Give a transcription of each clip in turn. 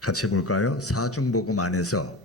같이 볼까요? 사중복음 안에서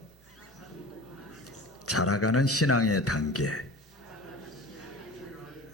자라가는 신앙의 단계.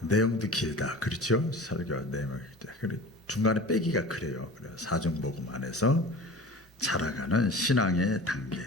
내용도 길다. 그렇죠? 설교 내용이 길다. 중간에 빼기가 그래요. 사중복음 안에서 자라가는 신앙의 단계.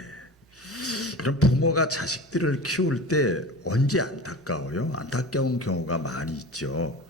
그럼 부모가 자식들을 키울 때 언제 안타까워요? 안타까운 경우가 많이 있죠.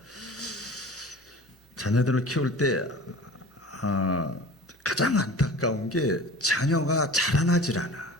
자녀들을 키울 때 가장 안타까운 게 자녀가 자라나질 않아.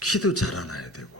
키도 자라나야 되고,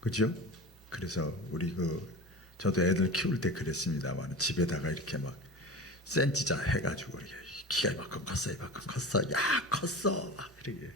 그죠? 그래서 우리 저도 애들 키울 때 그랬습니다만 집에다가 이렇게 막 센치자 해가지고 이렇게 키가 이만큼 컸어, 이만큼 컸어, 야 컸어, 막 이렇게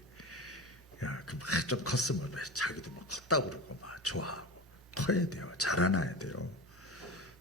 야 그 막 좀 컸으면 왜 자기도 막 컸다고 그러고 막 좋아하고 커야 돼요, 자라나야 돼요.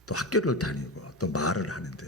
또 학교를 다니고 또 말을 하는데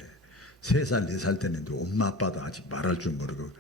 3살, 4살 때는데 엄마 아빠도 아직 말할 줄 모르고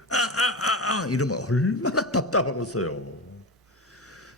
이러면 얼마나 답답하겠어요.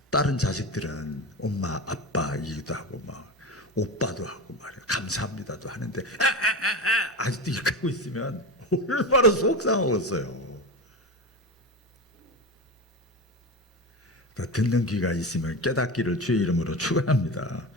다른 자식들은 엄마 아빠이기도 하고 막 오빠도 하고 말이야 감사합니다도 하는데 아직도 이렇게 하고 있으면 얼마나 속상하겠어요. 듣는 귀가 있으면 깨닫기를 주의 이름으로 축원합니다.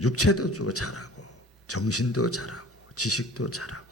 육체도 잘하고 정신도 잘하고 지식도 잘하고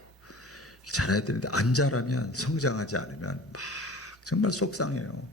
잘해야 되는데 안 자라면, 성장하지 않으면 막 정말 속상해요.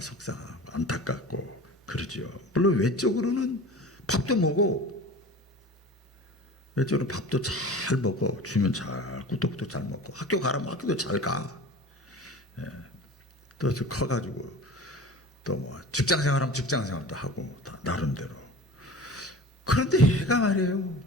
속상하고 안타깝고 그러죠. 물론 외적으로는 밥도 먹어. 외적으로 밥도 잘 먹어. 주면 잘, 꾸덕도 잘 먹고, 학교 가라면 학교도 잘 가. 예. 또 커가지고 또 뭐 직장 생활하면 직장 생활도 하고 다 나름대로. 그런데 얘가 말이에요,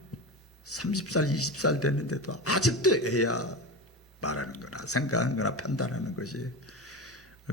30살 20살 됐는데도 아직도 애야. 말하는 거나 생각하는 거나 판단하는 것이.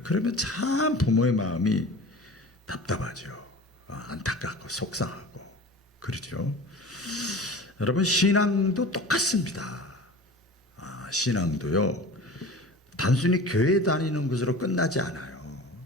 그러면 참 부모의 마음이 답답하죠. 안타깝고 속상하고 그러죠. 여러분, 신앙도 똑같습니다. 신앙도요, 단순히 교회 다니는 것으로 끝나지 않아요.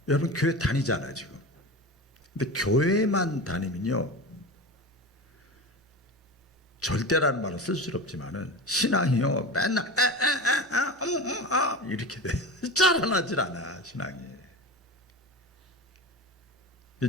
여러분 교회 다니잖아요 지금. 근데 교회만 다니면요, 절대라는 말은 쓸수없지만은 신앙이요 맨날 이렇게 돼. 자라나질 않아 신앙이.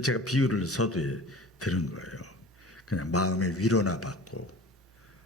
제가 비유를 서두에 들은 거예요. 그냥 마음의 위로나 받고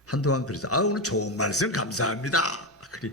한동안 그래서 오늘 좋은 말씀 감사합니다. 그래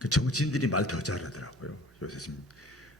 그 정치인들이 말 더 잘하더라고요. 요새 지금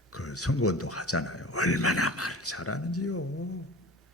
그 선거운동 하잖아요. 얼마나 말을 잘하는지요.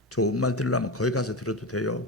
좋은 말 들으려면 거기 가서 들어도 돼요.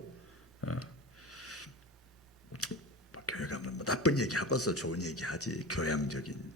교회 가면 뭐 나쁜 얘기 하고서 좋은 얘기 하지, 교양적인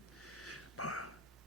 뭐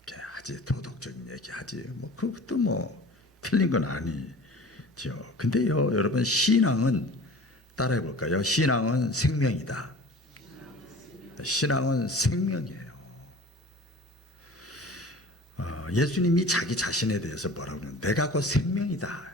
이렇게 하지, 도덕적인 얘기 하지, 뭐 그것도 뭐 틀린 건 아니죠. 근데요, 여러분, 신앙은 따라해 볼까요? 신앙은 생명이다. 신앙은 생명이에요. 예수님이 자기 자신에 대해서 뭐라고 하냐면 내가 곧 생명이다.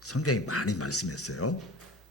성경이 많이 말씀했어요.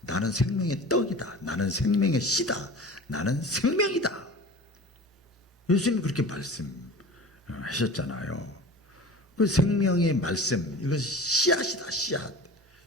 나는 생명의 떡이다. 나는 생명의 씨다. 나는 생명이다. 예수님 그렇게 말씀하셨잖아요. 그 생명의 말씀, 이건 씨앗이다, 씨앗.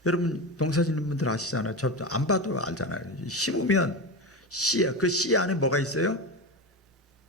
여러분 농사 짓는 분들 아시잖아요. 저 안 봐도 알잖아요. 심으면 씨앗, 그 씨 안에 뭐가 있어요?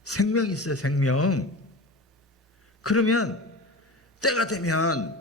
생명이 있어요, 생명. 그러면 때가 되면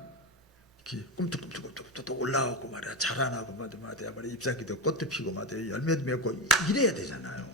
꿈틀꿈틀 올라오고 말이야, 자라나고 말이야, 잎사귀도 꽃도 피고 말이야, 열매도 맺고 이래야 되잖아요.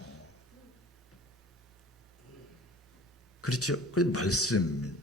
그렇죠? 그 말씀,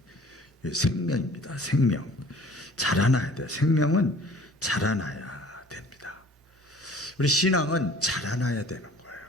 생명입니다. 생명. 자라나야 돼요. 생명은 자라나야 됩니다. 우리 신앙은 자라나야 되는 거예요.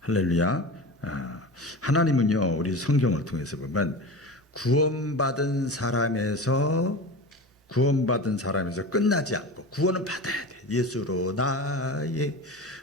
할렐루야. 하나님은요, 우리 성경을 통해서 보면 구원받은 사람에서 끝나지 않고 구원은 받아야 돼. 예수로 나의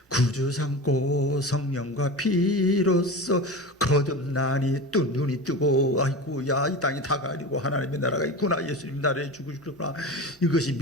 구주 삼고 성령과 피로써 거듭나니 또 눈이 뜨고 아이고야 이 땅이 다 가리고 하나님의 나라가 있구나. 예수님 나라에 죽으셨구나. 이것이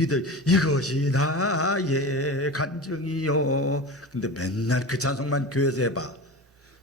이것이 나의 간증이요. 근데 맨날 그 찬송만 교회에서 해봐.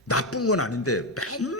나쁜 건 아닌데 맨날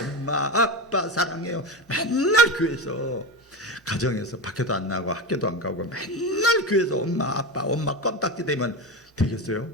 엄마 아빠 사랑해요. 맨날 교회에서, 가정에서 밖에도 안 나가고 학교도 안 가고 맨날 교회에서 엄마 아빠 엄마 껌딱지 되면 되겠어요?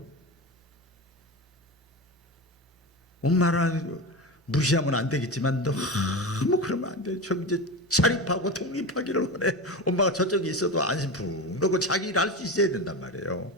엄마랑 무시하면 안 되겠지만 너무 그러면 안 돼. 저 이제 자립하고 독립하기를 원해. 엄마가 저쪽에 있어도 안심 푹 놓고 자기 일 할 수 있어야 된단 말이에요.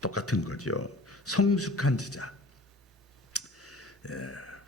똑같은 거죠. 성숙한 제자,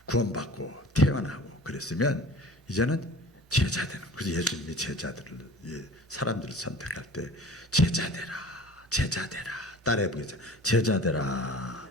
구원받고 태어나고 그랬으면 이제는 제자 되는. 그래서 예수님이 제자들을, 사람들을 선택할 때 제자 되라, 제자 되라. 따라해 보겠습니다. 제자 되라.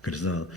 그래서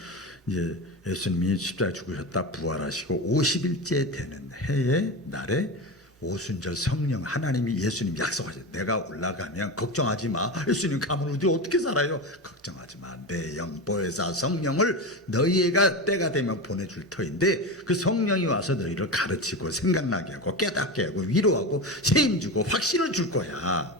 이제 예수님이 십자가에 죽으셨다 부활하시고 50일째 되는 해에 날에 오순절 성령, 하나님이 예수님 약속하셨어요. 내가 올라가면 걱정하지 마. 예수님 가면 우리 어떻게 살아요? 걱정하지 마. 내 영 보혜사 성령을 너희가 때가 되면 보내줄 터인데 그 성령이 와서 너희를 가르치고 생각나게 하고 깨닫게 하고 위로하고 책임주고 확신을 줄 거야.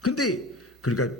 근데 그러니까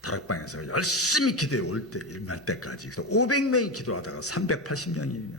다락방에서 열심히 기도해 올 때, 일날 때까지 500명이 기도하다가 380명이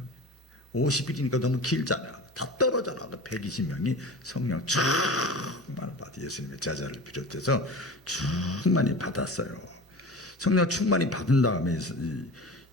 50일이니까 너무 길잖아. 다 떨어져라. 120명이 성령 충만을 받아 예수님의 제자를 비롯해서 충만히 받았어요. 성령 충만히 받은 다음에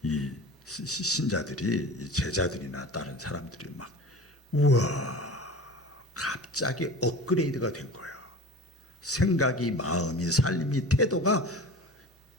이 신자들이, 이 제자들이나 다른 사람들이 막 우와, 갑자기 업그레이드가 된 거예요. 생각이, 마음이, 삶이, 태도가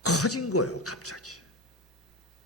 커진 거예요. 갑자기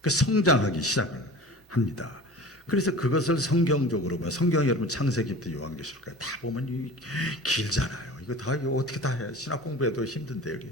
그 성장하기 시작을 합니다. 그래서 그것을 성경적으로 보면, 성경 여러분 창세기부터 요한계시록까지 다 보면 길잖아요. 이거 다 이거 어떻게 다 해? 신학 공부해도 힘든데 여기.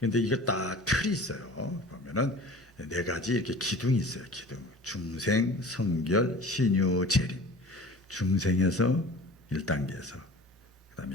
근데 이게 딱 틀이 있어요. 보면은 4가지 이렇게 기둥이 있어요. 기둥. 중생, 성결, 신유, 재림. 중생에서 1단계에서, 그다음에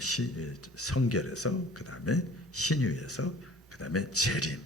성결에서, 그다음에 신유에서, 그다음에 재림.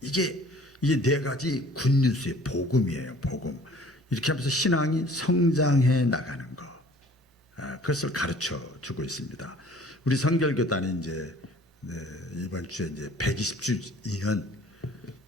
이게 4가지 굿뉴스의 복음이에요. 복음. 이렇게 하면서 신앙이 성장해 나가는 거, 그것을 가르쳐 주고 있습니다. 우리 성결교단이 이제 이번 주에 이제 120주년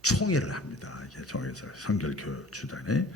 총회를 합니다. 총회에서 성결교 주단에.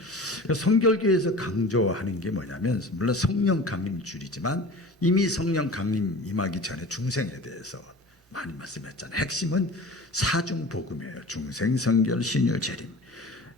성결교에서 강조하는 게 뭐냐면, 물론 성령 강림 줄이지만 이미 성령 강림 임하기 전에 중생에 대해서 많이 말씀했잖아요. 핵심은 사중 복음이에요. 중생, 성결, 신유, 재림.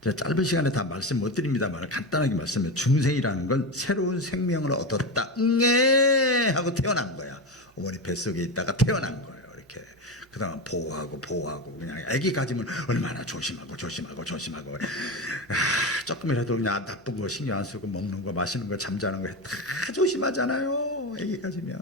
짧은 시간에 다 말씀 못 드립니다만 간단하게 말씀해. 중생이라는 건 새로운 생명을 얻었다, 응애 하고 태어난 거야. 어머니 뱃속에 있다가 태어난 거예요. 이렇게. 그 다음 보호하고 그냥 아기 가지면 얼마나 조심하고 조금이라도 그냥 나쁜 거 신경 안 쓰고 먹는 거, 마시는 거, 잠자는 거 다 조심하잖아요. 아기 가지면.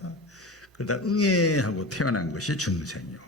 그러다 응애 하고 태어난 것이 중생이요.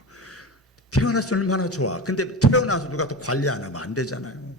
태어났으면 얼마나 좋아. 근데 태어나서 누가 또 관리 안 하면 안 되잖아요.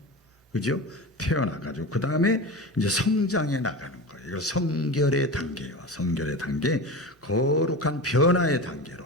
그죠? 태어나가지고 그 다음에 이제 성장해 나가는 거예요. 이걸 성결의 단계요. 성결의 단계, 거룩한 변화의 단계로.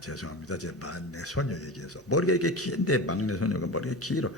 죄송합니다. 제 막내 소녀 얘기해서 머리가 이렇게 긴데, 막내 소녀가 머리가 길어.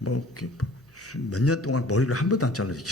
몇 년 동안 머리를 한 번도 안 잘라서 이렇게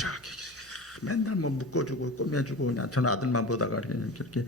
맨날 묶어주고 꾸며주고 그냥 저는 아들만 보다가 이렇게.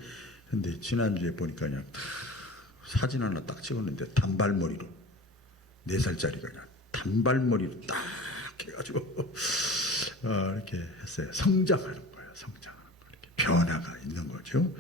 근데 지난주에 보니까 그냥 사진 하나 딱 찍었는데 단발머리로, 4살짜리가 그냥 단발머리로 딱 해가지고 이렇게 했어요. 성장하는 거예요. 성장하는 거. 이렇게 변화가 있는 거죠.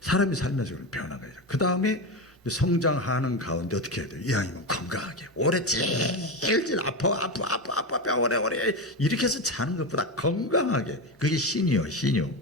사람이 살면서 변화가 있어요. 그 다음에 성장하는 가운데 어떻게 해야 돼요? 이왕이면 건강하게, 오래 질질 아파 오래 이렇게 해서 자는 것보다 건강하게, 그게 신이요. 신유.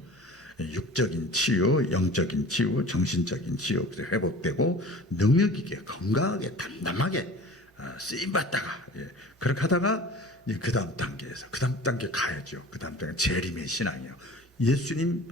육적인 치유, 영적인 치유, 정신적인 치유, 회복되고 능력 있게 건강하게 담담하게 쓰임받다가, 그렇게 하다가 그 다음 단계에서, 그 다음 단계 가야죠. 그 다음 단계 재림의 신앙이에요. 예수님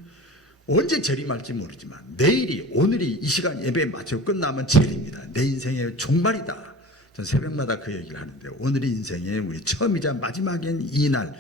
언제 재림할지 모르지만 내일이, 오늘이 이 시간 예배 마치고 끝나면 재림이다. 내 인생의 종말이다. 전 새벽마다 그 얘기를 하는데, 오늘이 인생의 우리 처음이자 마지막인 이 날,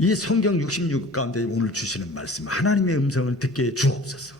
이 성경 66 가운데 오늘 주시는 말씀, 하나님의 음성을 듣게 주옵소서.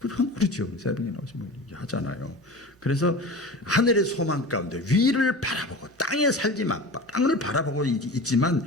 그렇죠. 새벽에 나오시면 하잖아요. 그래서 하늘의 소망 가운데 위를 바라보고, 땅에 살지만 땅을 바라보고 있지만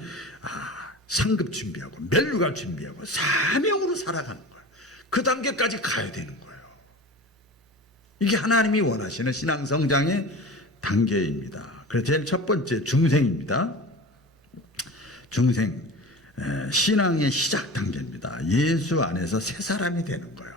상급 준비하고 멸류관 준비하고 사명으로 살아가는 거예요. 그 단계까지 가야 되는 거예요. 이게 하나님이 원하시는 신앙 성장의 단계입니다. 그래서 제일 첫 번째 중생입니다. 중생, 신앙의 시작 단계입니다. 예수 안에서 새 사람이 되는 거예요.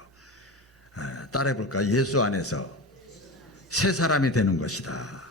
따라해 볼까요? 예수 안에서 새 사람이 되는 것이다.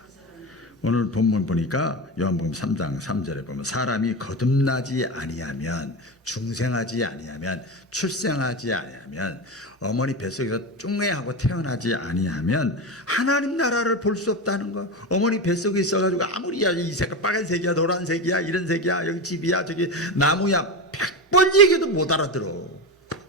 오늘 본문 보니까 요한복음 3장 3절에 보면 사람이 거듭나지 아니하면, 중생하지 아니하면, 출생하지 아니하면, 어머니 뱃속에서 뚱해하고 태어나지 아니하면 하나님 나라를 볼 수 없다는 거. 어머니 뱃속에 있어가지고 아무리 이 색깔 빨간색이야 노란색이야 이런 색이야 여기 집이야 저기 나무야 100번 얘기해도 못 알아들어.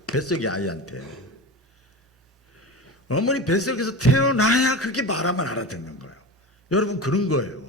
뱃속의 아이한테. 어머니 뱃속에서 태어나야 그렇게 말하면 알아듣는 거예요. 여러분 그런 거예요.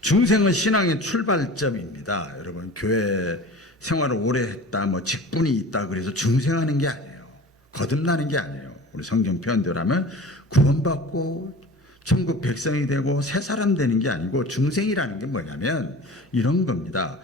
중생은 신앙의 출발점입니다. 여러분 교회 생활을 오래 했다 뭐 직분이 있다 그래서 중생하는 게 아니에요. 거듭나는 게 아니에요. 우리 성경 표현대로 하면 구원받고 천국 백성이 되고 새 사람 되는 게 아니고, 중생이라는 게 뭐냐면 이런 겁니다.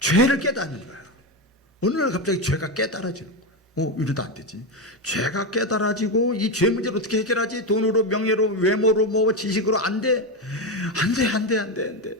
죄를 깨닫는 거예요. 어느 날 갑자기 죄가 깨달아지는 거예요. 이러다 안 되지. 죄가 깨달아지고 이 죄 문제를 어떻게 해결하지? 돈으로, 명예로, 외모로, 뭐 지식으로 안 돼. 안 돼.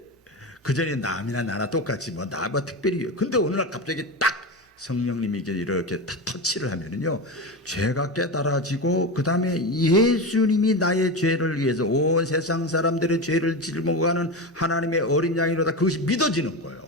그전에 남이나 나나 똑같이 뭐 나 뭐 특별히. 근데 어느 날 갑자기 딱 성령님이 이렇게 터치를 하면은요, 죄가 깨달아지고 그 다음에 예수님이 나의 죄를 위해서 온 세상 사람들의 죄를 짊어가는 하나님의 어린 양이로다. 그것이 믿어지는 거예요.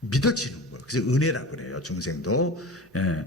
믿어지는 거예요. 그래서 은혜라고 그래요. 중생도. 예.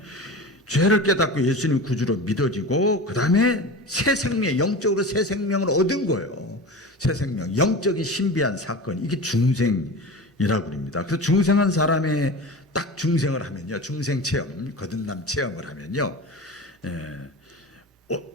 죄를 깨닫고 예수님 구주로 믿어지고 그 다음에 새 생명, 영적으로 새 생명을 얻은 거예요. 새 생명, 영적인 신비한 사건, 이게 중생이라고 합니다. 그래서 중생한 사람의 딱 중생을 하면요, 중생 체험, 거듭남 체험을 하면요,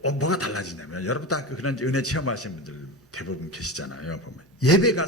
뭐가 달라지냐면, 여러분 다 그런 은혜 체험하시는 분들 대부분 계시잖아요. 보면 예배가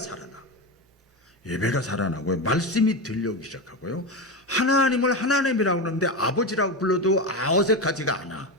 살아나고요, 말씀이 들려오기 시작하고요, 하나님을 하나님이라고 그러는데 아버지라고 불러도 어색하지가 않아.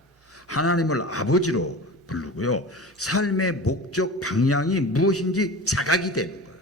하나님을 아버지로 부르고요, 삶의 목적 방향이 무엇인지 자각이 되는 거예요.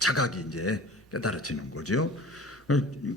자각이 이제 깨달아지는 거죠.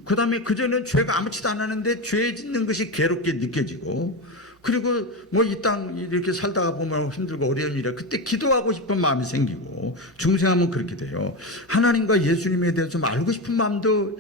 그 다음에 그전에는 죄가 아무렇지도 않았는데 죄 짓는 것이 괴롭게 느껴지고, 그리고 뭐 이 땅 이렇게 살다가 보면 힘들고 어려운 일에 그때 기도하고 싶은 마음이 생기고, 중생하면 그렇게 돼요. 하나님과 예수님에 대해서 좀 알고 싶은 마음도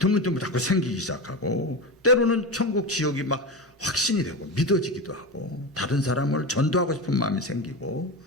드문드문 자꾸 생기기 시작하고, 때로는 천국 지옥이 막 확신이 되고 믿어지기도 하고, 다른 사람을 전도하고 싶은 마음이 생기고,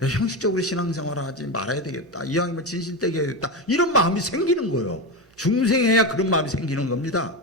형식적으로 신앙생활을 하지 말아야 되겠다, 이왕이면 진실되게 해야겠다, 이런 마음이 생기는 거예요. 중생해야 그런 마음이 생기는 겁니다.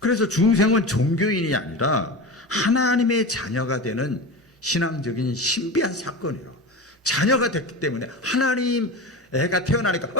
그래서 중생은 종교인이 아니라 하나님의 자녀가 되는 신앙적인 신비한 사건이에요. 자녀가 됐기 때문에 하나님 애가 태어나니까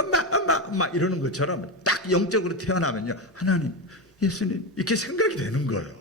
엄마 이러는 것처럼 딱 영적으로 태어나면요, 하나님, 예수님 이렇게 생각이 되는 거예요.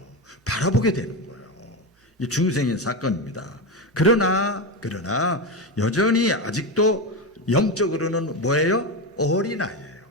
바라보게 되는 거예요. 이 중생의 사건입니다. 그러나 여전히 아직도 영적으로는 뭐예요? 어린아이예요.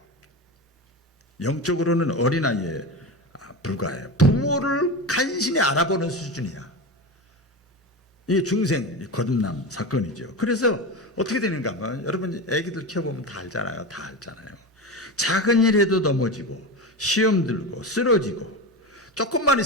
영적으로는 어린아이에 불과해요. 부모를 간신히 알아보는 수준이야. 이게 중생 거듭남 사건이죠. 그래서 어떻게 되는가 하면, 여러분 애기들 키워보면 다 알잖아요. 작은 일에도 넘어지고 시험 들고 쓰러지고, 조금만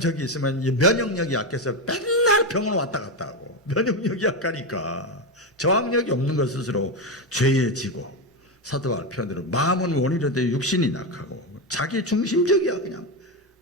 저기 있으면 면역력이 약해서 맨날 병원 왔다 갔다 하고, 면역력이 약하니까 저항력이 없는 것 스스로 죄에 지고, 사도할 표현대로 마음은 원이로 돼 육신이 낙하고, 자기 중심적이야 그냥.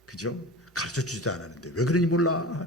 그죠? 가르쳐주지도 않았는데 왜 그러니 몰라.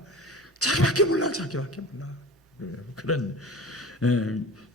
자기밖에 몰라. 그런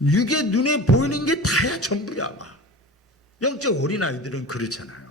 육의 눈에 보이는 게 다야 전부야. 영적 어린아이들은 그렇잖아요.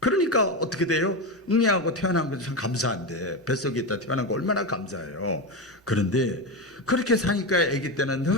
그러니까 어떻게 돼요? 응애하고 태어난 것도 참 감사한데, 뱃속에 있다 태어난 거 얼마나 감사해요. 그런데 그렇게 사니까 아기 때는 늘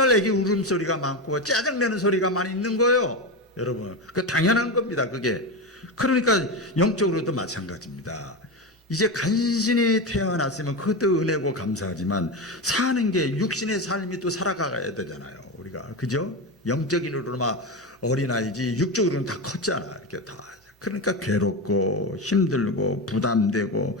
아기 울음소리가 많고 짜증내는 소리가 많이 있는 거예요. 여러분, 그 당연한 겁니다. 그게. 그러니까 영적으로도 마찬가지입니다. 이제 간신히 태어났으면 그것도 은혜고 감사하지만, 사는 게 육신의 삶이 또 살아가야 되잖아요. 우리가, 그죠? 영적인으로는 막 어린아이지 육적으로는 다 컸잖아. 이렇게 다. 그러니까 괴롭고 힘들고 부담되고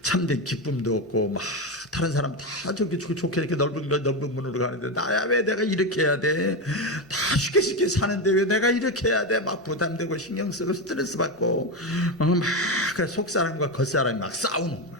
참된 기쁨도 없고, 막 다른 사람 다 좋게 이렇게 넓은 문으로 가는데 나야 왜 내가 이렇게 해야 돼? 다 쉽게 사는데 왜 내가 이렇게 해야 돼? 막 부담되고 신경 쓰고 스트레스 받고, 막 속사람과 겉사람이 막 싸우는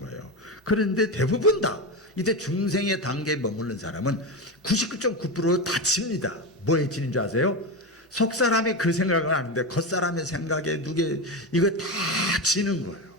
거예요. 그런데 대부분 다 이때 중생의 단계에 머무는 사람은 99.9% 다칩니다. 뭐에 지는 줄 아세요? 속사람이 그 생각은 하는데 겉사람의 생각에 이거 다 지는 거예요.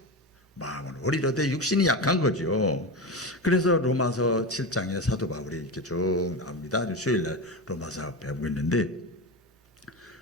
마음은 오리로되 육신이 약한 거죠. 그래서 로마서 7장에 사도 바울이 이렇게 쭉 나옵니다. 수요일날 로마서 배우고 있는데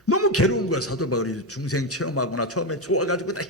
너무 괴로운 거야. 사도 바울이 중생 체험하거나 처음에 좋아가지고 나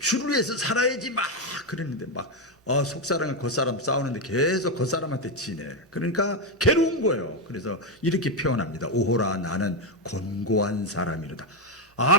주를 위해서 살아야지 막 그랬는데 막 속사람과 겉사람 싸우는데 계속 겉사람한테 지네. 그러니까 괴로운 거예요. 그래서 이렇게 표현합니다. 오호라 나는 곤고한 사람이로다.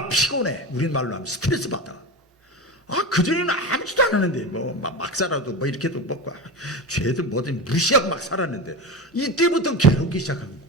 피곤해. 우리말로 하면 스트레스 받아. 그전에는 아무지도 않았는데, 막 살아도, 이렇게도 먹고, 죄도 뭐든 무시하고 막 살았는데, 이때부터 괴롭기 시작하는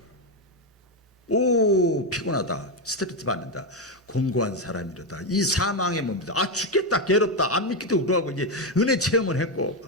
거예요. 피곤하다. 스트레스 받는다. 곤고한 사람이로다. 이 사망의 몸에서, 죽겠다, 괴롭다, 안 믿기도 그러고, 이제 은혜 체험을 했고,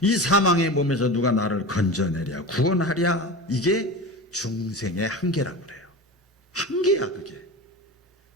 이 사망의 몸에서 누가 나를 건져내랴, 구원하랴, 이게 중생의 한계라고 그래요. 한계야, 그게.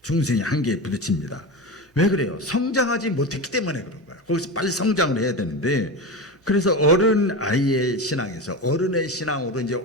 중생의 한계에 부딪힙니다. 왜 그래요? 성장하지 못했기 때문에 그런 거예요. 거기서 빨리 성장을 해야 되는데, 그래서 어른 아이의 신앙에서 어른의 신앙으로 이제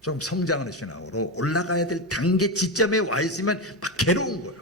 좀 성장하는 신앙으로 올라가야 될 단계 지점에 와 있으면 막 괴로운 거예요.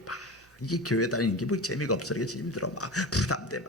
이게 교회 다니는 게 뭐 재미가 없어. 이게 힘들어. 부담돼.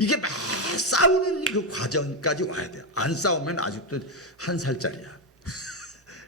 이게 막 싸우는 그 과정까지 와야 돼요. 안 싸우면 아직도 한 살짜리야.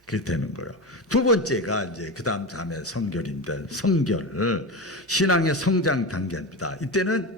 그렇게 되는 거예요. 두 번째가 이제 그 다음에 성결인데, 성결, 신앙의 성장 단계입니다.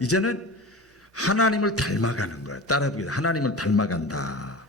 이제는 하나님을 닮아가는 거예요. 따라해보기 하나님을 닮아간다.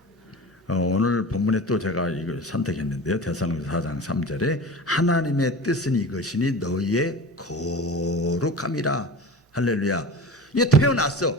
오늘 본문에 또 제가 이걸 선택했는데요. 데살로니가 4장 3절에 하나님의 뜻은 이것이니 너희의 거룩함이라. 할렐루야. 이게 태어났어.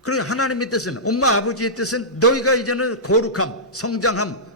그리고 하나님의 뜻은, 엄마 아버지의 뜻은 너희가 이제는 거룩함, 성장함,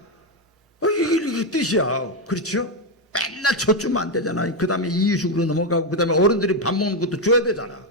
이게 뜻이야. 그렇죠? 맨날 져주면 안 되잖아. 그 다음에 이유식으로 넘어가고, 그 다음에 어른들이 밥 먹는 것도 줘야 되잖아.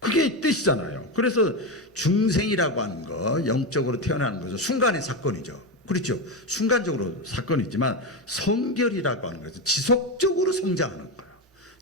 그게 뜻이잖아요. 그래서 중생이라고 하는 거, 영적으로 태어나는 것은 순간의 사건이죠. 그렇죠? 순간적으로 사건이지만 성결이라고 하는 것은 지속적으로 성장하는 거예요.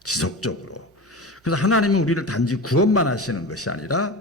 지속적으로. 그래서 하나님은 우리를 단지 구원만 하시는 것이 아니라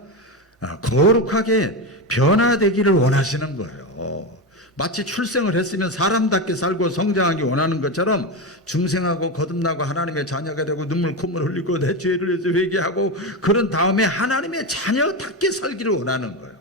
거룩하게 변화되기를 원하시는 거예요. 마치 출생을 했으면 사람답게 살고 성장하기 원하는 것처럼 중생하고 거듭나고 하나님의 자녀가 되고 눈물 콧물 흘리고 내 죄를 위해서 회개하고 그런 다음에 하나님의 자녀답게 살기를 원하는 거예요.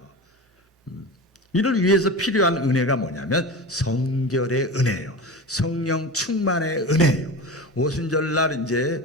이를 위해서 필요한 은혜가 뭐냐면 성결의 은혜예요. 성령 충만의 은혜예요. 오순절날 이제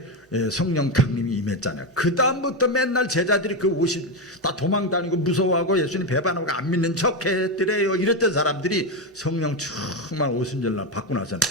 성령 강림이 임했잖아요. 그 다음부터 맨날 제자들이 그 옷이 다 도망다니고 무서워하고 예수님 배반하고 안 믿는 척 했더래요. 이랬던 사람들이 성령 충만 오순절날 받고 나서는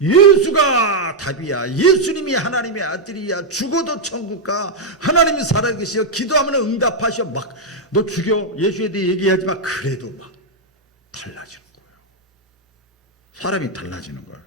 예수가 답이야. 예수님이 하나님의 아들이야. 죽어도 천국 가. 하나님이 살아계시어. 기도하면 응답하셔. 막 너 죽여. 예수에 대해 얘기하지 마. 그래도 막 달라지는 거예요. 사람이 달라지는 거예요.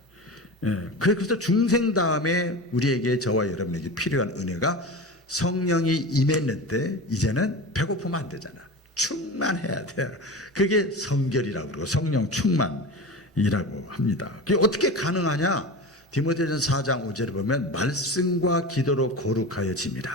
그래서 중생 다음에 우리에게, 저와 여러분에게 필요한 은혜가 성령이 임했는데 이제는 배고프면 안 되잖아. 충만해야 돼요. 그게 성결이라고 그러고 성령 충만이라고 합니다. 그게 어떻게 가능하냐? 디모데전서 4장 5절에 보면 말씀과 기도로 거룩하여짐이라.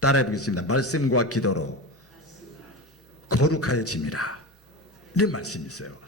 따라해 보겠습니다. 말씀과 기도로 거룩하여짐이라. 이런 말씀이 있어요.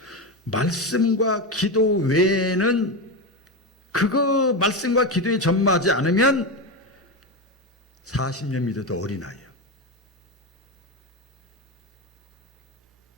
말씀과 기도 외에는, 그거 말씀과 기도에 전무하지 않으면 40년 믿어도 어린아이예요.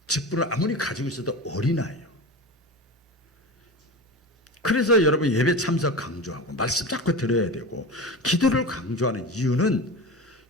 직분을 아무리 가지고 있어도 어린아이예요. 그래서 여러분 예배 참석 강조하고 말씀 자꾸 들어야 되고 기도를 강조하는 이유는,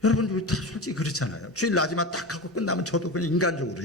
여러분 우리 다 솔직히 그렇잖아요. 주일 낮에만 딱 하고 끝나면 저도 그냥 인간적으로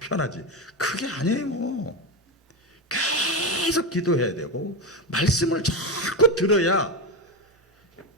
편하지. 그게 아니에요. 계속 기도해야 되고 말씀을 자꾸 들어야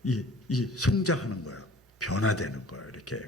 이 성장하는 거예요. 변화되는 거예요. 이렇게.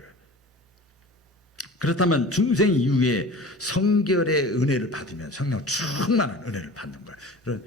그렇다면 중생 이후에 성결의 은혜를 받으면 성령 충만한 은혜를 받는 거예요.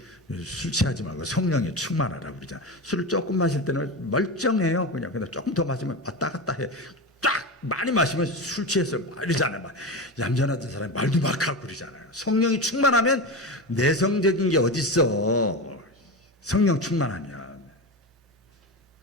술 취하지 말고 성령에 충만하라고 그러잖아요. 술을 조금 마실 때는 멀쩡해요. 그냥 조금 더 마시면 왔다 갔다 해. 딱 많이 마시면 술 취해서 이러잖아요. 막 얌전하던 사람이 말도 막 하고 그러잖아요. 성령이 충만하면 내성적인 게 어딨어. 성령 충만하면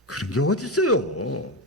그런 게 어딨어요.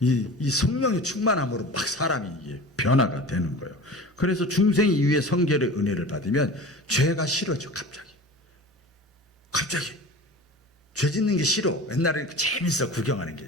이 성령의 충만함으로 막 사람이 이게 변화가 되는 거예요. 그래서 중생 이후에 성결의 은혜를 받으면 죄가 싫어져. 갑자기 죄 짓는 게 싫어. 옛날에 재밌어. 구경하는 게.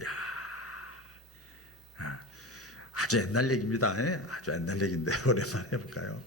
아주 옛날 얘기입니다. 예? 아주 옛날 얘기인데 오랜만에 해볼까요?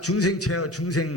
중생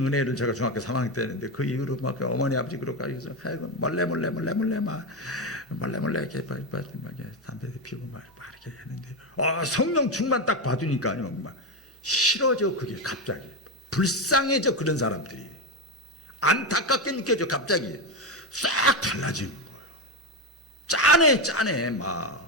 은혜를 제가 중학교 3학년 때 했는데 그 이후로 막 어머니 아버지 그럴까 해서 몰래 이렇게 담배 피우고 막 이렇게 했는데 성령 충만 딱 받으니까요 막 싫어져. 그게 갑자기 불쌍해져. 그런 사람들이 안타깝게 느껴져. 갑자기 싹 달라지는 거예요. 짠해 막.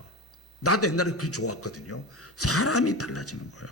나도 옛날에 그게 좋았거든요. 사람이 달라지는 거예요.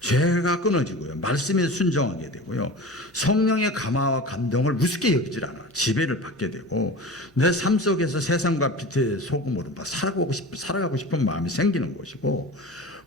죄가 끊어지고요. 말씀에 순종하게 되고요. 성령의 감화와 감동을 우습게 여기질 않아. 지배를 받게 되고 내 삶 속에서 세상과 빛의 소금으로 살아가고 싶은 마음이 생기는 것이고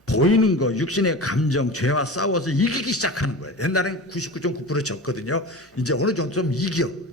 보이는 거, 육신의 감정, 죄와 싸워서 이기기 시작하는 거예요. 옛날엔 99.9% 졌거든요. 이제 어느 정도 좀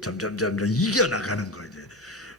점점 이겨나가는 거예요.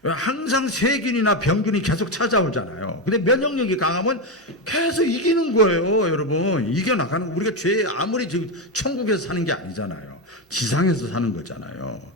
항상 세균이나 병균이 계속 찾아오잖아요. 근데 면역력이 강하면 계속 이기는 거예요, 여러분. 이겨나가는 거. 우리가 아무리 지금 천국에서 사는 게 아니잖아요. 지상에서 사는 거잖아요.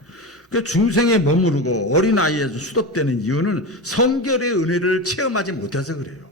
그 중생에 머무르고 어린아이에서 수dob되는 이유는 성결의 은혜를 체험하지 못해서 그래요.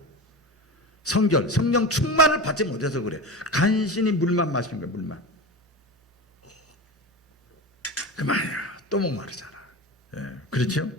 성령 충만을 받지 못해서 그래. 간신히 물만 마시는 거예요, 물만. 그만이야. 또 목마르잖아. 예, 그렇죠?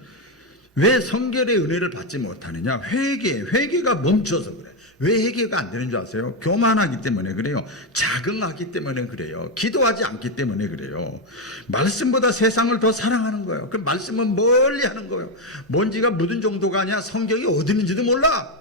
왜 성결의 은혜를 받지 못하느냐? 회개가 멈춰서 그래. 왜 회개가 안 되는 줄 아세요? 교만하기 때문에 그래요. 자긍하기 때문에 그래요. 기도하지 않기 때문에 그래요. 말씀보다 세상을 더 사랑하는 거예요. 그 말씀은 멀리 하는 거예요. 먼지가 묻은 정도가 아니야. 성경이 어디 있는지도 몰라.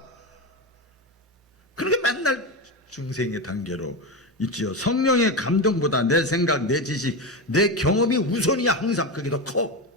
그렇게 맨날 중생의 단계로 있지요. 성령의 감동보다 내 생각, 내 지식, 내 경험이 우선이야. 항상 그게 더 커.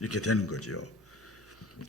이렇게 되는 거죠.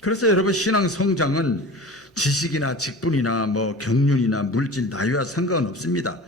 그래서 여러분 신앙 성장은 지식이나 직분이나 경륜이나 물질, 나이와 상관은 없습니다.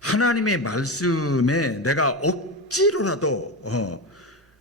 하나님의 말씀에 내가 억지로라도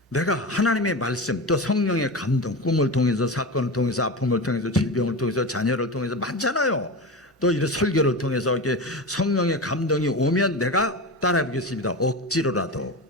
내가 하나님의 말씀 또 성령의 감동, 꿈을 통해서 사건을 통해서 아픔을 통해서 질병을 통해서 자녀를 통해서 많잖아요. 또 이런 설교를 통해서 이렇게 성령의 감동이 오면 내가 따라해 보겠습니다. 억지로라도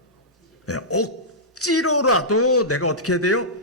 내가 어떻게 해야 돼요?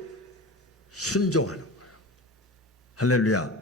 순종하는 거예요. 할렐루야.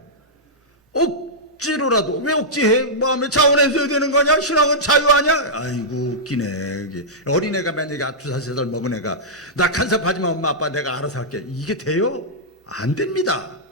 억지로라도. 왜 억지해? 마음의 자원에서 해야 되는 거냐? 신앙은 자유 아니야? 아이고 웃기네. 어린애가 만약에 2-3살 먹은 애가 나 간섭하지마 엄마 아빠 내가 알아서 할게. 이게 돼요? 안 됩니다.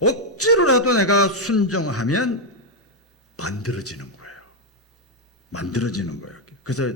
억지로라도 내가 순종하면 만들어지는 거예요. 만들어지는 거예요. 그래서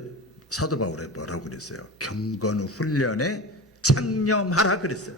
사도 바울이 뭐라고 그랬어요? 경건 훈련에 창념하라 그랬어요.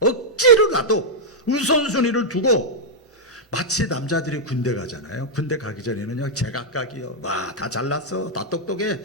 억지로라도 우선순위를 두고 마치 남자들이 군대 가잖아요. 군대 가기 전에는요 제각각이요. 와, 다 잘났어. 다 똑똑해.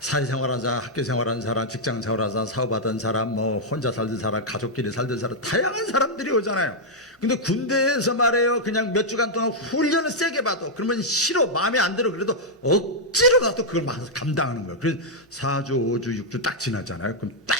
사회생활하는 사람, 학교생활하는 사람, 직장생활하는 사람, 사업하던 사람, 혼자 살던 사람, 가족끼리 살던 사람, 다양한 사람들이 오잖아요. 근데 군대에서 말해요. 그냥 몇 주간 동안 훈련을 세게 봐도 그러면 싫어. 마음에 안 들어. 그래도 억지로라도 그걸 감당하는 거예요. 그래서 4주, 5주, 6주 딱 지나잖아요. 그럼 딱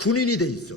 군인이 돼 있어.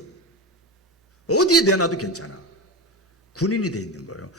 어디에 내놔도 괜찮아. 군인이 돼 있는 거예요.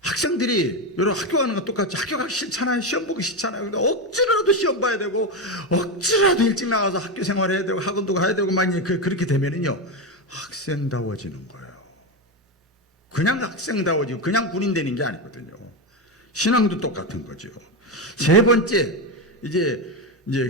학생들이 여러분 학교 가는 거 똑같이 학교 가기 싫잖아요. 시험 보기 싫잖아요. 근데 억지로라도 시험 봐야 되고 억지로라도 일찍 나가서 학교 생활해야 되고 학원도 가야 되고 많이 그렇게 되면은요 학생다워지는 거예요. 그냥 학생다워지고 그냥 군인 되는 게 아니거든요. 신앙도 똑같은 거죠. 세 번째 이제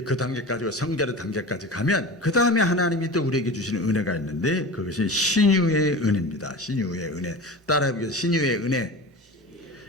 그 단계까지 성결의 단계까지 가면 그 다음에 하나님이 또 우리에게 주시는 은혜가 있는데 그것이 신유의 은혜입니다. 신유의 은혜. 따라해보겠습니다. 신유의 은혜.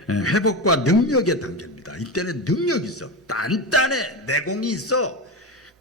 회복과 능력의 단계입니다. 이때는 능력이 있어. 단단해. 내공이 있어.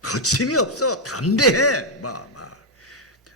거침이 없어. 담대해.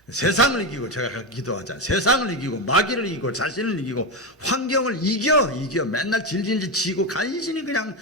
세상을 이기고 제가 기도하자. 세상을 이기고 마귀를 이기고 자신을 이기고 환경을 이겨. 맨날 질질 지고 간신히 그냥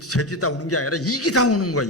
죄짓다 오는 게 아니라 이기다 오는 거야.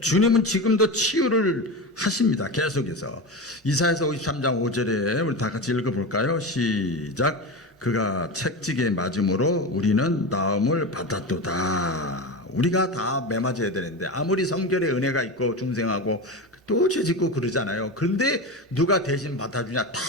주님은 지금도 치유를 하십니다. 계속해서. 이사야서 53장 5절에 우리 다 같이 읽어볼까요? 시작. 그가 채찍에 맞음으로 우리는 나음을 받았도다. 우리가 다 매맞아야 되는데 아무리 성결의 은혜가 있고 중생하고 또 죄짓고 그러잖아요. 그런데 누가 대신 받아주냐? 다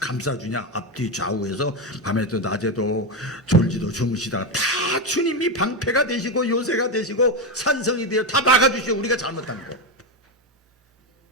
감싸주냐? 앞뒤 좌우에서 밤에도 낮에도 졸지도 주무시다가 다 주님이 방패가 되시고 요새가 되시고 산성이 되어 다 막아주시오. 우리가 잘못한 거.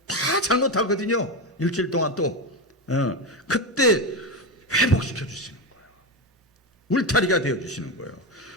다 잘못하거든요. 일주일 동안 또. 그때 회복시켜 주시는 거예요. 울타리가 되어주시는 거예요.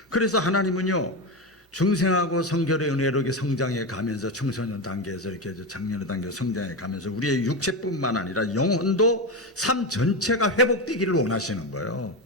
그래서 하나님은요, 중생하고 성결의 은혜로 성장해 가면서 청소년 단계에서 이렇게 장년의 단계에서 성장해 가면서 우리의 육체뿐만 아니라 영혼도 삶 전체가 회복되기를 원하시는 거예요.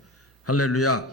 할렐루야.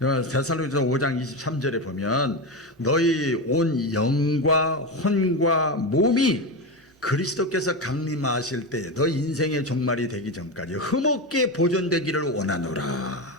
데살로니가서 5장 23절에 보면 너희 온 영과 혼과 몸이 그리스도께서 강림하실 때 너희 인생의 종말이 되기 전까지 흠없게 보존되기를 원하노라.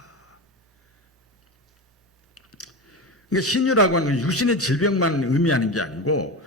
그러니까 신유라고 하는 건 육신의 질병만 의미하는 게 아니고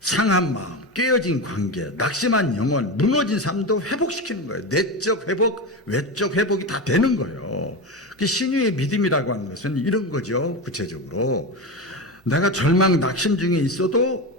상한 마음, 깨어진 관계, 낙심한 영혼, 무너진 삶도 회복시키는 거예요. 내적 회복, 외적 회복이 다 되는 거예요. 신유의 믿음이라고 하는 것은 이런 거죠. 구체적으로 내가 절망, 낙심 중에 있어도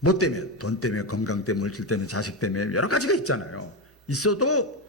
뭐 때문에? 돈 때문에, 건강 때문에, 물질 때문에, 자식 때문에 여러 가지가 있잖아요. 있어도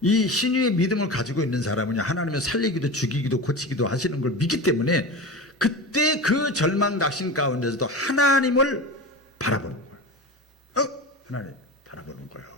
이 신유의 믿음을 가지고 있는 사람은 하나님은 살리기도 죽이기도 고치기도 하시는 걸 믿기 때문에 그때 그 절망 낙심 가운데서도 하나님을 바라보는 거예요. 하나님 바라보는 거예요.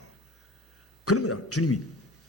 그러면 주님이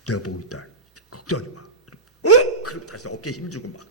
내가 보고 있다. 걱정하지 마. 그럼 다시 어깨에 힘주고 막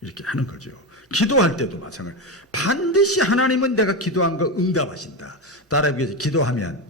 이렇게 하는 거죠. 기도할 때도 마찬가지. 반드시 하나님은 내가 기도한 거 응답하신다. 따라해보겠습니다. 기도하면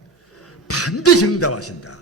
반드시 응답하신다.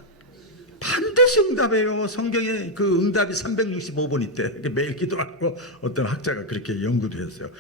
반드시 응답해요. 성경에 그 응답이 365번 있대. 매일 기도하고 어떤 학자가 그렇게 연구도 했어요.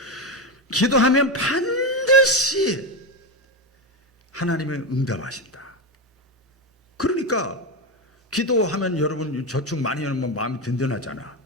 기도하면 반드시 하나님은 응답하신다. 그러니까 기도하면 여러분 저축 많이 해놓으면 마음이 든든하잖아.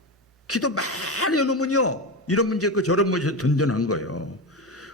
기도 많이 해놓으면요 이런 문제 있고 저런 문제 있고 든든한 거예요.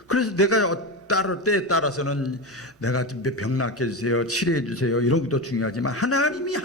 그래서 내가 때에 따라서는 내가 병 낫게 해주세요, 치료해 주세요 이런 것도 중요하지만 하나님이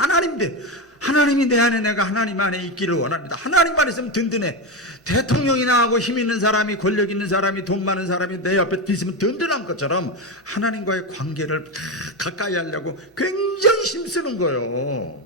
내 안에 내가 하나님 안에 있기를 원합니다. 하나님만 있으면 든든해. 대통령이나 하고 힘 있는 사람이 권력 있는 사람이 돈 많은 사람이 내 옆에 있으면 든든한 것처럼 하나님과의 관계를 가까이 하려고 굉장히 힘쓰는 거예요.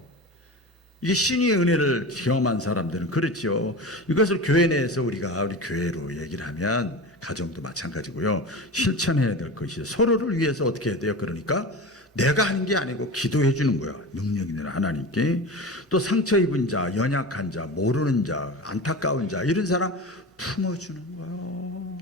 이게 신유의 은혜를 경험한 사람들은 그렇죠. 이것을 교회 내에서 우리 교회로 얘기를 하면 가정도 마찬가지고요. 실천해야 될 것이 서로를 위해서 어떻게 해야 돼요? 그러니까 내가 하는 게 아니고 기도해 주는 거야. 능력 있는 하나님께. 또 상처 입은 자, 연약한 자, 모르는 자, 안타까운 자 이런 사람 품어주는 거예요.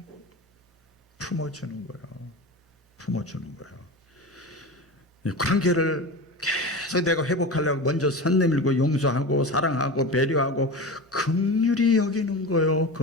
품어주는 거예요. 관계를 계속 내가 회복하려고 먼저 선 내밀고 용서하고 사랑하고 배려하고 긍휼히 여기는 거예요.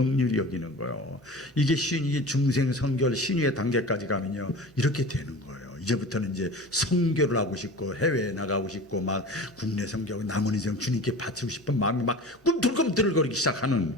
이게 이게 중생 성결 신유의 단계까지 가면요 이렇게 되는 거예요. 이제부터는 이제 성교를 하고 싶고 해외에 나가고 싶고 막 국내 성교하고 남은 인생 주님께 바치고 싶은 마음이 막 꿈틀꿈틀거리기 시작하는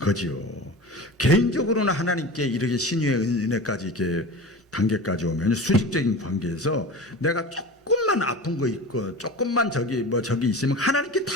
거지요. 개인적으로는 하나님께 이렇게 신유의 은혜까지 이렇게 단계까지 오면 수직적인 관계에서 내가 조금만 아픈 거 있고 조금만 저기 있으면 하나님께 다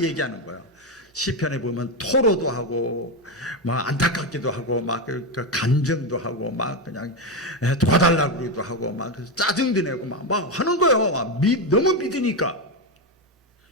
얘기하는 거예요. 시편에 보면 토로도 하고 막 안타깝기도 하고 막 간증도 하고 막 그냥 도와달라고 그러기도 하고 막 짜증도 내고 막 하는 거예요. 너무 믿으니까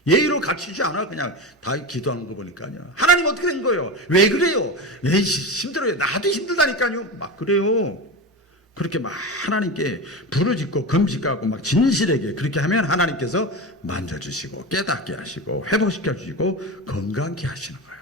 예의로 갖추지 않아. 그냥 다 기도하는 거 보니까요. 하나님 어떻게 된 거예요? 왜 그래요? 왜 힘들어요? 나도 힘들다니까요. 막 그래요. 그렇게 막 하나님께 부르짖고 금식하고 막 진실하게 그렇게 하면 하나님께서 만져주시고 깨닫게 하시고 회복시켜 주시고 건강케 하시는 거예요.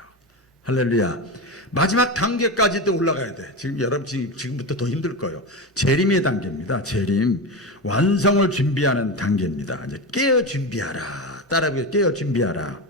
할렐루야. 마지막 단계까지도 올라가야 돼. 지금 여러분 지금부터 더 힘들 거예요. 재림의 단계입니다. 재림. 완성을 준비하는 단계입니다. 이제 깨어 준비하라. 따라해보세요. 깨어 준비하라.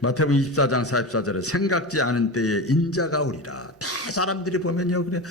마태복음 24장 44절에 생각지 않은 때에 인자가 오리라. 다 사람들이 보면요. 그래.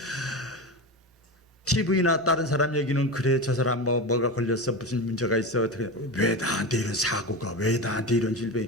TV나 다른 사람 얘기는 그래 저 사람 뭐가 걸렸어 무슨 문제가 있어 어떻게 왜 나한테 이런 사고가 왜 나한테 이런 질병이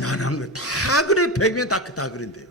나는 다 그래 100명 다 그런데요.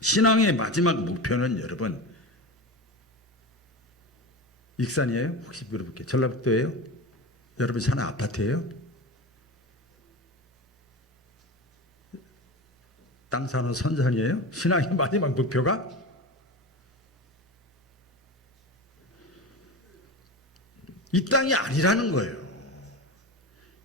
신앙의 마지막 목표는 여러분 익산이에요? 혹시 물어볼게요. 전라북도예요? 여러분 사는 아파트예요? 땅 사는 선산이에요? 신앙의 마지막 목표가? 이 땅이 아니라는 거예요.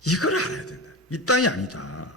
이걸 알아야 된다. 이 땅이 아니다.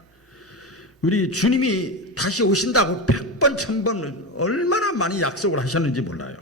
우리 주님이 다시 오신다고 100번, 1000번 얼마나 많이 약속을 하셨는지 몰라요.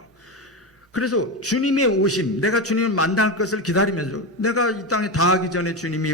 그래서 주님의 오심, 내가 주님을 만날 것을 기다리면서 내가 이 땅에 다하기 전에 주님이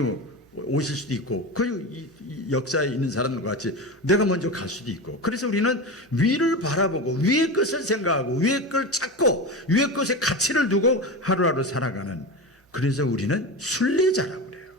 오실 수도 있고 이 역사에 있는 사람들과 같이 내가 먼저 갈 수도 있고, 그래서 우리는 위를 바라보고 위의 것을 생각하고 위의 걸 찾고 위의 것에 가치를 두고 하루하루 살아가는, 그래서 우리는 순례자라고 그래요.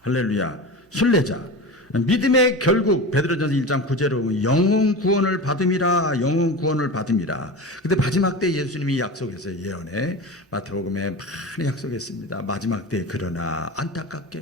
할렐루야. 순례자. 믿음의 결국 베드로전서 1장 9절에 보면 영혼 구원을 받음이라, 영혼 구원을 받음이라. 근데 마지막 때 예수님이 약속했어요. 예언에 마태복음에 많이 약속했습니다. 마지막 때 그러나 안타깝게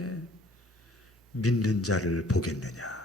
믿는 자를 보겠느냐.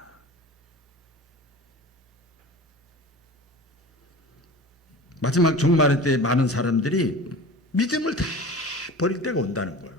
마지막 종말의 때 많은 사람들이 믿음을 다 버릴 때가 온다는 거예요.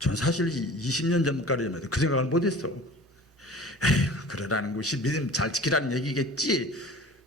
전 사실 20년 전까지만 해도 그 생각을 못했어. 에휴, 그러라는 것이 믿음 잘 지키라는 얘기겠지.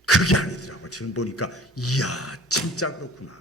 그게 아니더라고. 지금 보니까 이야 진짜 그렇구나.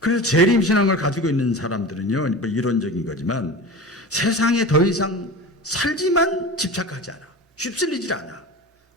그래서 재림신앙을 가지고 있는 사람들은요, 뭐 이론적인 거지만 세상에 더 이상 살지만 집착하지 않아. 휩쓸리지 않아.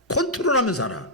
컨트롤하며 살아.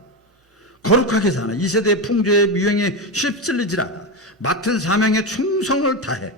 거룩하게 사나. 이 세대의 풍조에 유행에 휩쓸리지 않아. 맡은 사명에 충성을 다해.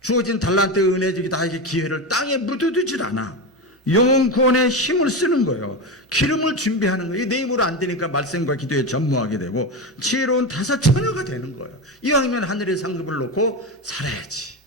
주어진 달란트 은혜지기 다에게 기회를 땅에 묻어두질 않아. 영혼 구원에 힘을 쓰는 거예요. 기름을 준비하는 거예요. 내 힘으로 안 되니까 말씀과 기도에 전무하게 되고 지혜로운 다섯 처녀가 되는 거예요. 이왕이면 하늘의 상급을 놓고 살아야지.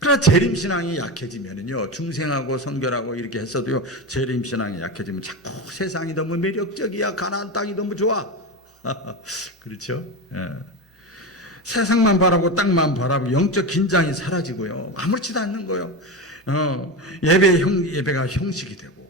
그러나 재림신앙이 약해지면은요, 중생하고 성결하고 이렇게 했어도요, 재림신앙이 약해지면 자꾸 세상이 너무 매력적이야, 가나안 땅이 너무 좋아. 그렇죠? 예. 세상만 바라고 땅만 바라고 영적 긴장이 사라지고요, 아무렇지도 않는 거예요. 예배가 형식이 되고.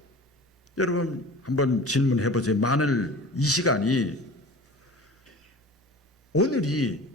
여러분 한번 질문해 보세요. 만일 이 시간이 오늘이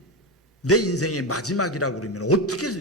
내 인생의 마지막이라고 그러면 어떻게,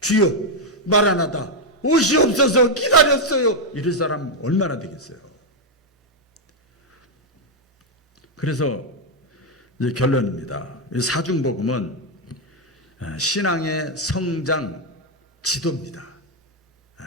주여 마라나다 오시옵소서 기다렸어요, 이럴 사람 얼마나 되겠어요. 그래서 이제 결론입니다. 사중복음은 신앙의 성장 지도입니다.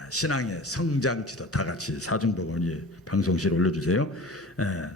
신앙의 성장 지도. 다 같이 사중복음 방송실 올려주세요.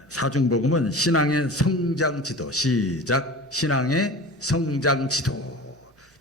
사중복음은 신앙의 성장 지도. 시작. 신앙의 성장 지도.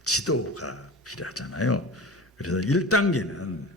지도가 필요하잖아요. 그래서 1단계는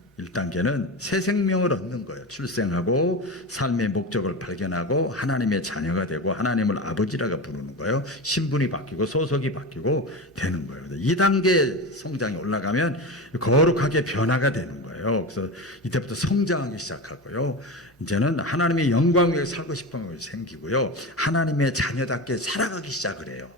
새 생명을 얻는 거예요. 출생하고 삶의 목적을 발견하고 하나님의 자녀가 되고 하나님을 아버지라고 부르는 거예요. 신분이 바뀌고 소속이 바뀌고 되는 거예요. 2단계 성장이 올라가면 거룩하게 변화가 되는 거예요. 그래서 이때부터 성장하기 시작하고요. 이제는 하나님의 영광 위에 살고 싶은 것이 생기고요. 하나님의 자녀답게 살아가기 시작을 해요.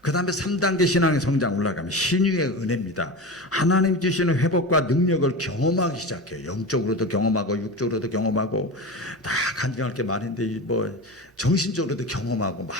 그 다음에 3단계 신앙의 성장 올라가면 신유의 은혜입니다. 하나님 주시는 회복과 능력을 경험하기 시작해요. 영적으로도 경험하고 육적으로도 경험하고 다 간증할 게 많은데 뭐 정신적으로도 경험하고 막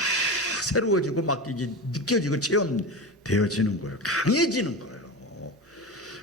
새로워지고 막 이게 느껴지고 체험되어지는 거예요. 강해지는 거예요.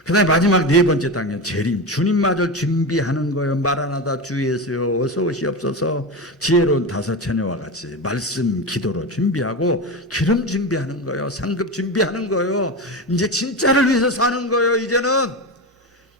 그 다음에 마지막 4번째 단계는 재림. 주님 맞을 준비하는 거예요. 마라나다 주 예수여 어서 오시옵소서. 지혜로운 다섯 처녀와 같이 말씀 기도로 준비하고 기름 준비하는 거예요. 상급 준비하는 거예요. 이제 진짜를 위해서 사는 거예요. 이제는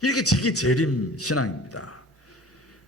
이렇게 지기 재림 신앙입니다.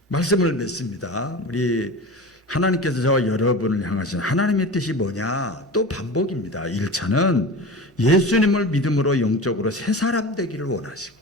말씀을 맺습니다. 우리 하나님께서 저와 여러분을 향하신 하나님의 뜻이 뭐냐? 또 반복입니다. 1차는 예수님을 믿음으로 영적으로 새 사람 되기를 원하시고,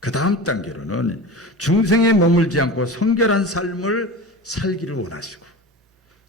그 다음 단계로는 중생에 머물지 않고 성결한 삶을 살기를 원하시고,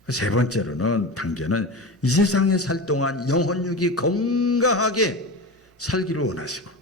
세 번째로는 단계는 이 세상에 살 동안 영혼육이 건강하게 살기를 원하시고,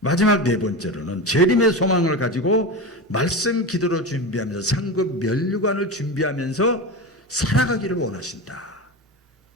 마지막 4번째로는 재림의 소망을 가지고 말씀 기도로 준비하면서 상급 면류관을 준비하면서 살아가기를 원하신다.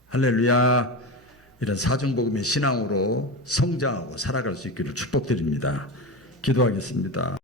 할렐루야. 이런 사중복음의 신앙으로 성장하고 살아갈 수 있기를 축복드립니다. 기도하겠습니다.